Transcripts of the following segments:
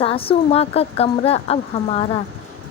सासू माँ का कमरा अब हमारा।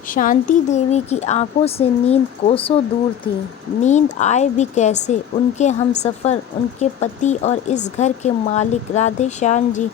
शांति देवी की आंखों से नींद कोसों दूर थी। नींद आए भी कैसे, उनके हमसफ़र, उनके पति और इस घर के मालिक राधेश्याम जी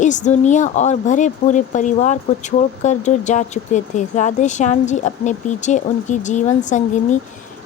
इस दुनिया और भरे पूरे परिवार को छोड़कर जो जा चुके थे। राधेश्याम जी अपने पीछे उनकी जीवन संगिनी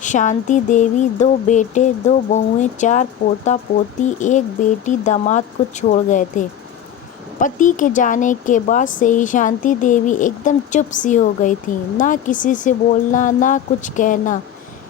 शांति देवी, 2 बेटे, 2 बहुएं, 4 पोता पोती, 1 बेटी दामाद को छोड़ गए थे। पति के जाने के बाद से ही शांति देवी एकदम चुप सी हो गई थी। ना किसी से बोलना, ना कुछ कहना।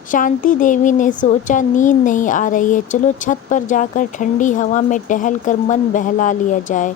शांति देवी ने सोचा नींद नहीं आ रही है, चलो छत पर जाकर ठंडी हवा में टहल कर मन बहला लिया जाए।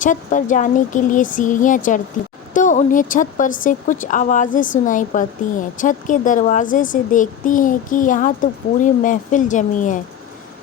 छत पर जाने के लिए सीढ़ियाँ चढ़ती तो उन्हें छत पर से कुछ आवाज़ें सुनाई पड़ती हैं। छत के दरवाजे से देखती हैं कि यहाँ तो पूरी महफिल जमी है।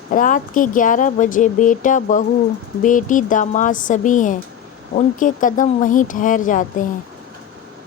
रात के 11 बजे बेटा, बहू, बेटी, दामाद सभी हैं। उनके कदम वहीं ठहर जाते हैं।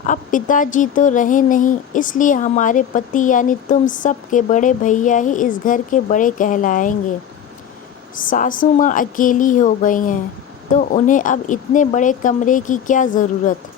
अब पिताजी तो रहे नहीं, इसलिए हमारे पति यानी तुम सब के बड़े भैया ही इस घर के बड़े कहलाएंगे। सासू माँ अकेली हो गई हैं तो उन्हें अब इतने बड़े कमरे की क्या ज़रूरत।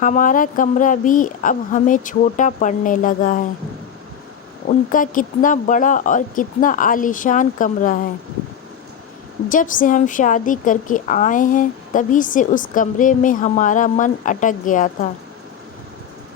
हमारा कमरा भी अब हमें छोटा पड़ने लगा है। उनका कितना बड़ा और कितना आलीशान कमरा है। जब से हम शादी करके आए हैं तभी से उस कमरे में हमारा मन अटक गया था।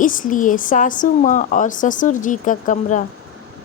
इसलिए सासू माँ और ससुर जी का कमरा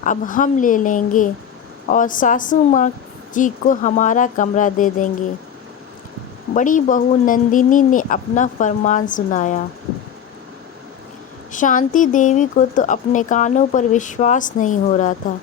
अब हम ले लेंगे और सासू माँ जी को हमारा कमरा दे देंगे। बड़ी बहू नंदिनी ने अपना फरमान सुनाया। शांति देवी को तो अपने कानों पर विश्वास नहीं हो रहा था।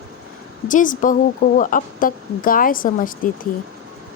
जिस बहू को वो अब तक गाय समझती थी,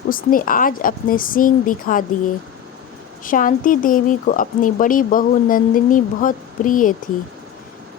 उसने आज अपने सींग दिखा दिए। शांति देवी को अपनी बड़ी बहू नंदिनी बहुत प्रिय थी,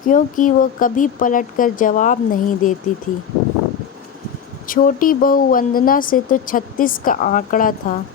क्योंकि वो कभी पलटकर जवाब नहीं देती थी। छोटी बहू वंदना से तो 36 का आंकड़ा था,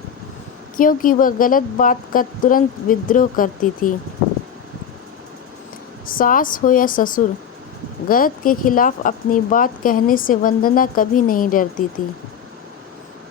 क्योंकि वह गलत बात का तुरंत विद्रोह करती थी। सास हो या ससुर, गलत के खिलाफ अपनी बात कहने से वंदना कभी नहीं डरती थी।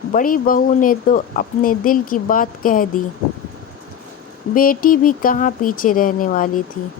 बड़ी बहू ने तो अपने दिल की बात कह दी। बेटी भी कहाँ पीछे रहने वाली थी।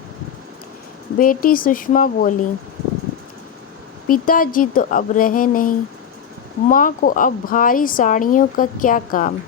बेटी सुषमा बोली, पिताजी तो अब रहे नहीं, माँ को अब भारी साड़ियों का क्या काम,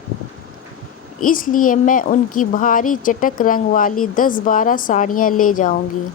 इसलिए मैं उनकी भारी चटक रंग वाली 10-12 साड़ियाँ ले जाऊंगी।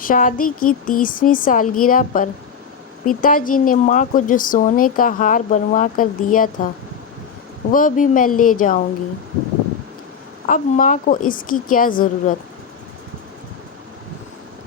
शादी की 30वीं सालगिरह पर पिताजी ने माँ को जो सोने का हार बनवा कर दिया था, वह भी मैं ले जाऊंगी। अब माँ को इसकी क्या ज़रूरत।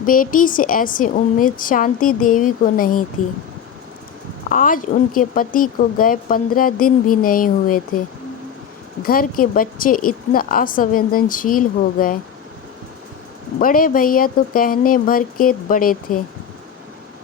बेटी से ऐसी उम्मीद शांति देवी को नहीं थी। आज उनके पति को गए 15 दिन भी नहीं हुए थे। घर के बच्चे इतना असंवेदनशील हो गए। बड़े भैया तो कहने भर के बड़े थे।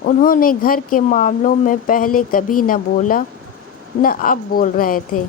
उन्होंने घर के मामलों में पहले कभी न बोला, न अब बोल रहे थे।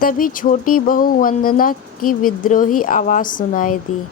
तभी छोटी बहू वंदना की विद्रोही आवाज़ सुनाई दी,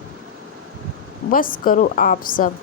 बस करो आप सब।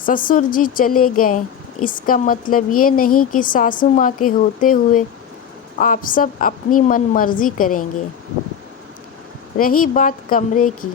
ससुर जी चले गए, इसका मतलब ये नहीं कि सासू माँ के होते हुए आप सब अपनी मनमर्जी करेंगे। रही बात कमरे की,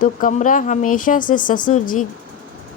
तो कमरा हमेशा से ससुर जी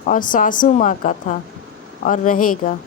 और सासू माँ का था और रहेगा।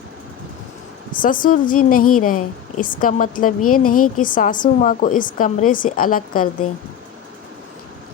ससुर जी नहीं रहे, इसका मतलब ये नहीं कि सासू माँ को इस कमरे से अलग कर दें।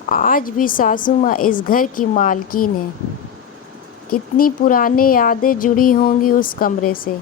आज भी सासू माँ इस घर की मालकिन है। कितनी पुरानी यादें जुड़ी होंगी उस कमरे से।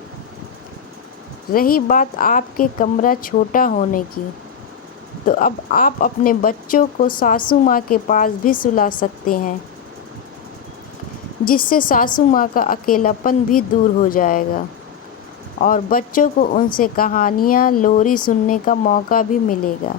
रही बात आपके कमरा छोटा होने की, तो अब आप अपने बच्चों को सासू माँ के पास भी सुला सकते हैं, जिससे सासू माँ का अकेलापन भी दूर हो जाएगा और बच्चों को उनसे कहानियाँ, लोरी सुनने का मौका भी मिलेगा।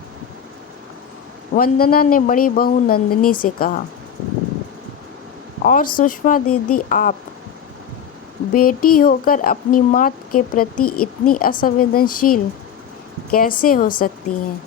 वंदना ने बड़ी बहू नंदिनी से कहा। और सुषमा दीदी, आप बेटी होकर अपनी माँ के प्रति इतनी असंवेदनशील कैसे हो सकती हैं।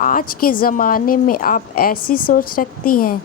आज के ज़माने में आप ऐसी सोच रखती हैं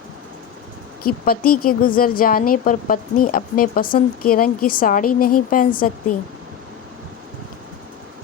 कि पति के गुजर जाने पर पत्नी अपने पसंद के रंग की साड़ी नहीं पहन सकती।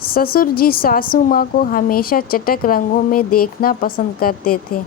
ससुर जी सासू माँ को हमेशा चटक रंगों में देखना पसंद करते थे।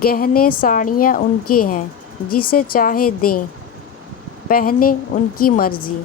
गहने साड़ियाँ उनके हैं, जिसे चाहे दें, पहने उनकी मर्जी।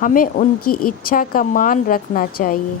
हमें उनकी इच्छा का मान रखना चाहिए।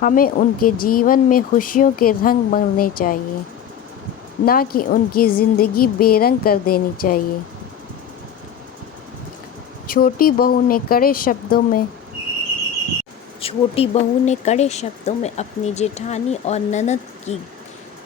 हमें उनके जीवन में खुशियों के रंग भरने चाहिए, ना कि उनकी ज़िंदगी बेरंग कर देनी चाहिए। छोटी बहू ने कड़े शब्दों में अपनी जेठानी और ननद की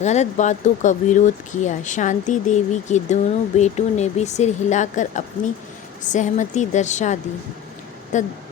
गलत बातों का विरोध किया। शांति देवी के दोनों बेटों ने भी सिर हिलाकर अपनी सहमति दर्शा दी।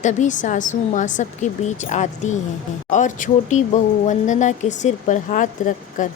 तभी सासू माँ सबके बीच आती हैं और छोटी बहू वंदना के सिर पर हाथ रखकर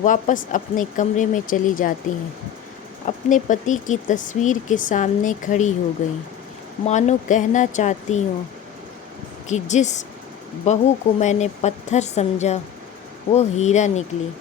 वापस अपने कमरे में चली जाती हैं। अपने पति की तस्वीर के सामने खड़ी हो गई, मानो कहना चाहती हूँ कि जिस बहू को मैंने पत्थर समझा वो हीरा निकली।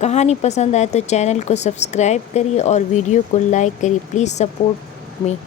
कहानी पसंद आए तो चैनल को सब्सक्राइब करिए और वीडियो को लाइक करिए। Please support me.